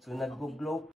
So nag-glow.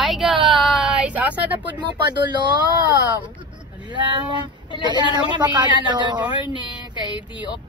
Hi guys! Asa na po mo padulong? Hello! Hello mo pa kadto. Journey kay Di of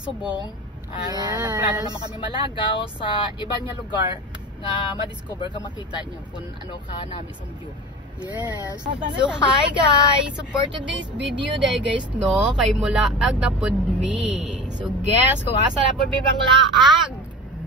Subong. Nagplano naman kami malagaw sa iba niya lugar na ma-discover ka makita niyo kung ano ka namin sa view. Yes. So hi guys! So for today's video day guys no, kay mulaag na pod mi. So guess kung asa na pod mi pang laag.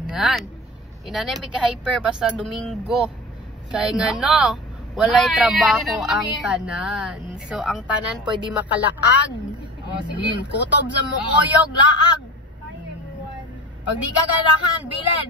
Nan. Inanay mi ka hyper basta Domingo. Kaya nga no, walay trabaho ang tanan. So ang tanan pwede makalaag. Kutob sa mukoyog laag. Pag di ka ganahan, bilad.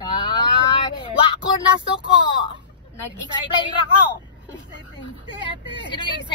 Char. Wa ko na suko. Nag-explain ra ko.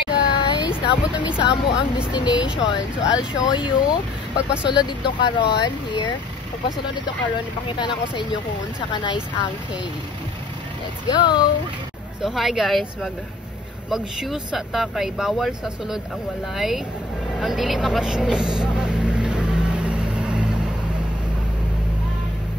Guys, naabot kami sa amo ang destination. So I'll show you pagpasulod dito karon here. Pagpasulod dito karon, ipakita na ko sa inyo kung unsa ka nice ang cave. Let's go! So hi guys, mag-shoes sa ta kay bawal sa sulod ang walay. Ang dili maka-shoes.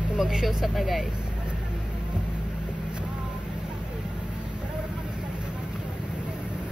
So mag-shoes sa ta guys.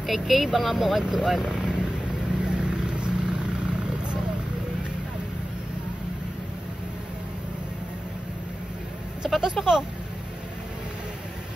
Kay cave ang amo adtuan. Sapatos pa ko.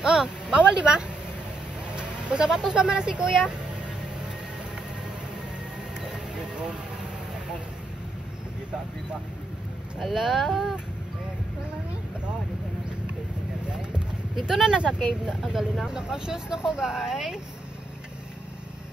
Oh, bawal di ba? Kung sapatos pa man na si kuya. Ala. Dito na nasa cave na. Ang galing na. Naka-shoes na ko guys.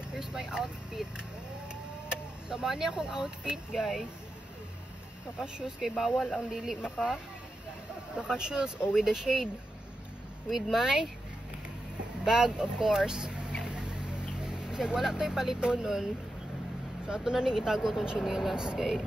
Here's my outfit. So, mani akong outfit guys. Naka-shoes kay bawal ang dili maka-shoes. Oh, with the shade. With my bag, of course. Kasi wala tayo palito nun. So, ato na ning itago itong chinelas kay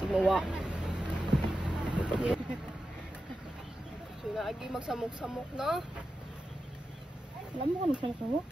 simawa. So, naagi magsamok-samok na. Alam mo kung magsamok-samok?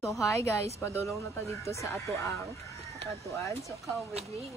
So, hi guys. Padulong na tayo dito sa ato ang katuan. So, come with me.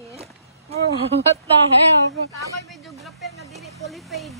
Oh, what the hell? Tamay videographer nga dili fully paid.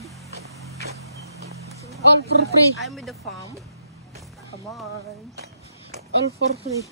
All for free. I'm with the farm. Come on. All for free.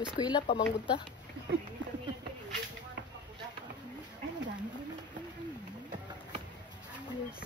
Mas kuila pa manggod ta. Yes.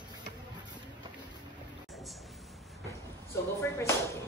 So, go for your first okay.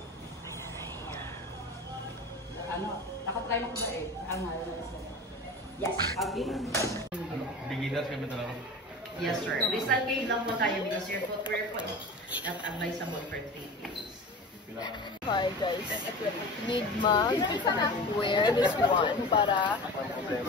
Ano? Nakatry mo ko ba eh? Yes. Okay. Beginners kami talaga. Yes, sir. Crystal cave lang po tayo because your footwear po is not advisable for 3 days. Hi guys. Need mag wear this one para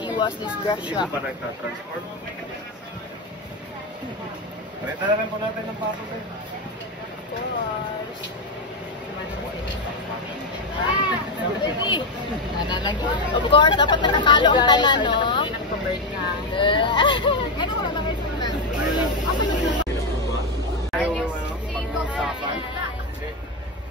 iwas disgrasya. Pa nagka-transform. Pareta na rin po natin ng pato eh. Of course, dapat nakakalo ang tanan, no?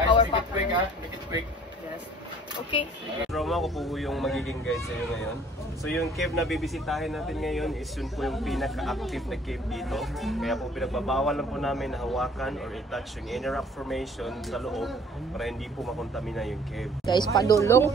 Guys, make it quick ha. Make it quick. Yes. Okay. Roma, ako po yung magiging guide sa iyo ngayon. So yung cave na bibisitahin natin ngayon is yun po yung pinaka-active na cave dito. Kaya po pinagbabawal lang po namin na hawakan or i-touch yung any rock formation sa loob para hindi po makontamina yung cave. Guys, padulong.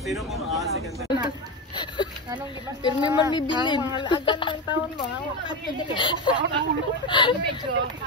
Sino po makakasig ang Pero may manibilin. Agan ng taon mo.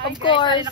Of course.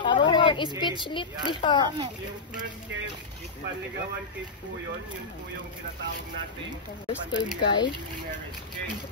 Parang speech-lit dito. First cave is Panligawan Cave po yun. Yun po yung tinatawag natin. First cave guys. Marriage cave.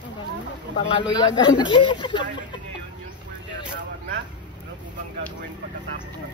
Pangaluyagan. Yun po yung tinatawag na ano po bang gagawin pagkatapos ng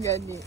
Gani.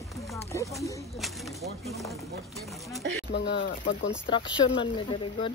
Mga pag-construction man may very good.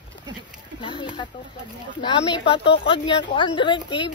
Nami patukod nga ko Andre Cave.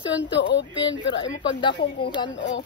Soon to open pero ay mo pagdakong kung saan-o.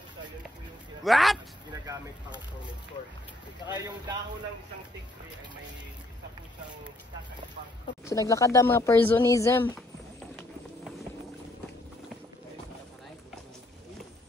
What? Ginagamit pang furniture. Saka yung dahon ng isang teak tree ay may isa po siyang kakaibang. So naglakad na mga personism.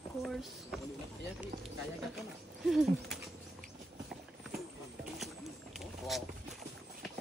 Of course.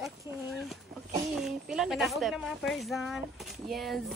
Okay. Okay, pila na ka Panaog step? na mga person. Yes.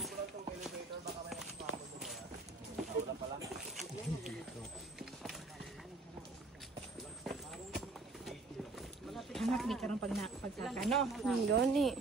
Anak, di karong pagkaka, no? Gani.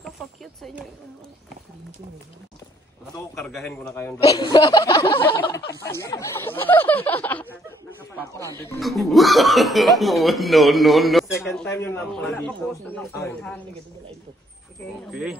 So cute sa inyo. Ito, kargahin ko na kayong dahon. No. Second time yung nampala dito. Okay.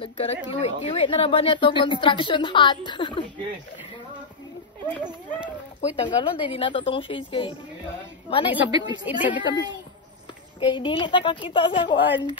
Nagkara-kiwi na ba niya to construction hut? Uy, tanggalon dahil di nato tong shoes kay... Mana isabit. Kay dili ta kakita sa kuan.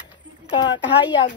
Kahayag.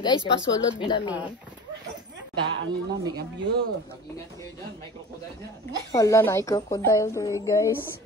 Guys, pasulod nami. Daan namin ang view. Mag-ingat kayo dyan, may crocodile dyan. Hala na, crocodile there, guys.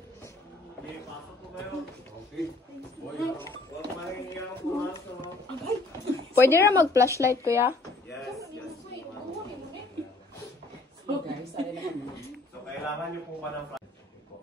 Pwede na mag-flashlight, kuya? Yes. So, kailangan nyo po pa ng flashlight po.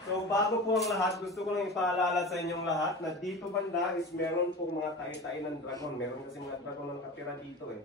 So, bago po ang lahat, gusto ko lang ipaalala sa inyong lahat na dito banda is meron pong mga tayo-tayo ng dragon. Meron kasi mga dragon ng katira dito eh.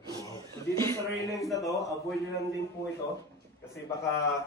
So, dito sa railings na to, avoid nyo lang din po ito. Kasi baka,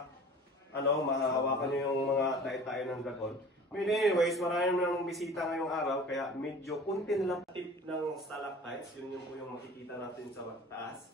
mahahawakan nyo yung mga tayo-tayo ng dragon. Anyways, marami nang bisita ngayong araw, kaya medyo kunti na lang tip ng stalactites. Yun yung po yung makikita natin sa taas.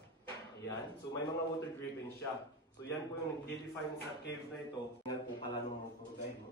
Ayan. So, may mga water dripping siya. So, yan po yung nag-define sa cave na ito. Yan po pala ng mga crocodile, no?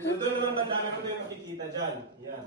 So, doon naman bandana ko na yung makikita dyan. Yan.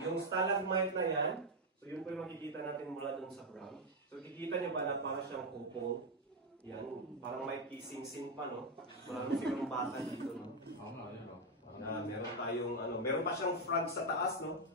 Yung stalagmite na yan, so yun po yung makikita natin mula doon sa ground. So, kikita niyo ba na parang siyang couple? Yan. Parang may kissing scene pa, no? Marami silang bata dito, no? Meron tayong, meron pa siyang frog sa taas, no?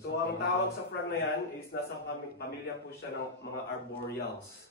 So, ang tawag sa frog na yan is nasa pamilya po siya ng mga arboreals.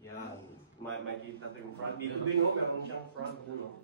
Yan. May kita natin yung frog. Dito din, no? Meron siyang frog doon, no?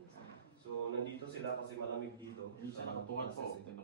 So, nandito sila kasi malamig dito. Sa nakatuwan po. May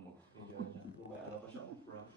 pa siya ang frog.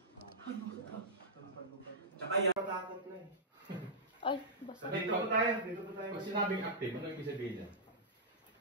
Tsaka yan, matakot na eh. Ay, basta. Dito po tayo. Pag sinabing active, ano yung sabihin niya?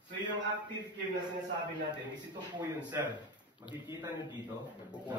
So, yung active cave na sinasabi natin is ito po yung cell. Makikita nyo dito,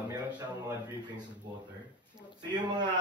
meron siyang mga drippings of water. So yung mga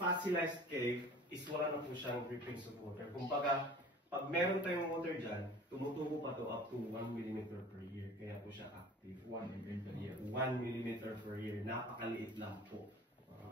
fossilized cave is wala na po siyang drippings of water. Kumbaga, pag meron tayong water dyan, tumutubo pa to up to 1 mm per year. Kaya po siya active. 1 mm per year. 1 mm per year. Napakaliit lang po.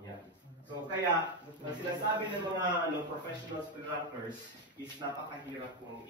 Yan. So kaya, ang sinasabi ng mga professional speedrunners is napakahirap kung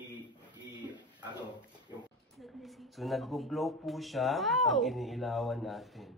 So nag-glow po siya pag iniilawan natin.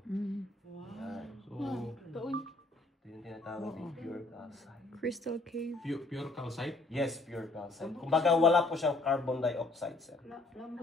Yan. So, Ito yung tinatawag ng pure calcite. Crystal cave. pure calcite? Yes, pure calcite. Kumbaga wala po siyang carbon dioxide, sir. Yan.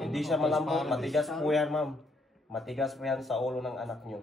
Hindi siya malambot, matigas po yan, ma'am. Matigas po yan sa ulo ng anak nyo.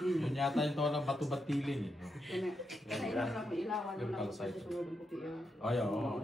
Yun yata yung tawa ng bato-batiling eh. Pure calcite. Ay, oo.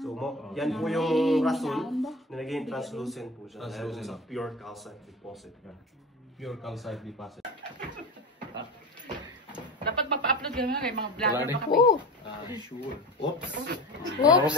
So yan po yung rason na naging translucent po siya. Dahil Translucent. sa pure calcite deposit. Pure calcite deposit. Dapat mapa-upload ka nga kay mga vlogger Wala pa kami. Oh! Sure. Oops! Oops!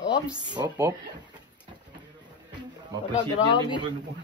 Oops! Hop. Ma-appreciate yan yung rin po.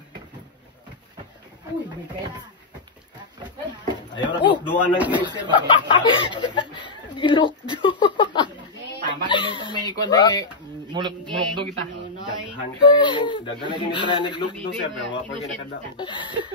Uy, my God. Ayaw na lukduan ng cave, sir. Gilukdo! Tama ka nito may ikon na mulukdo kita. Daghan kayo. Daghan na ganito na naglukdo, sir. Pero wala pa kinakadaog.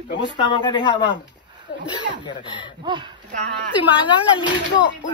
Kamusta man ka diha, ma'am? Si Manang naligo! Uy!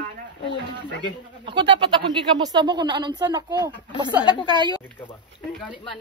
Sige. Ako dapat akong gikamusta mo kung naanunsan ako. Basta na ko kayo. Gid ka ba? Gali man.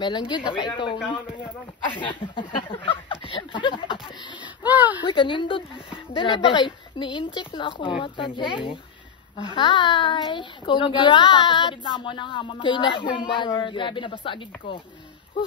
May lang yun, naka Kami na itong... nagkaon niya, ma'am. Uy, kanindot. Dali ba kay, ni-incheck na ako mata. Hi! Congrats! Gid na mo nang mga Kay nahuman yun. grabe na basa gid ko. Oh,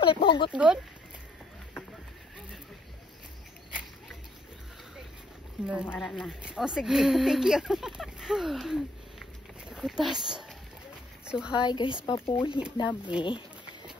malit mahugot good. Mara na. O sige, thank you. Kutas. So, hi guys, papuli nami.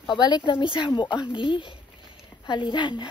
Pabalik nami sa Muanggi. Haliran.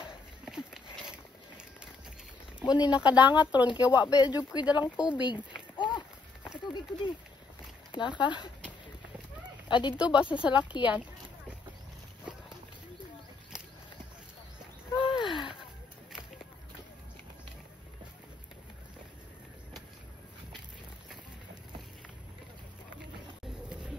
Muni nakadangat ron, kaya wa ba jud ko dalang tubig. Oh, tubig ko din. Naka. Dito ba sa salakyan?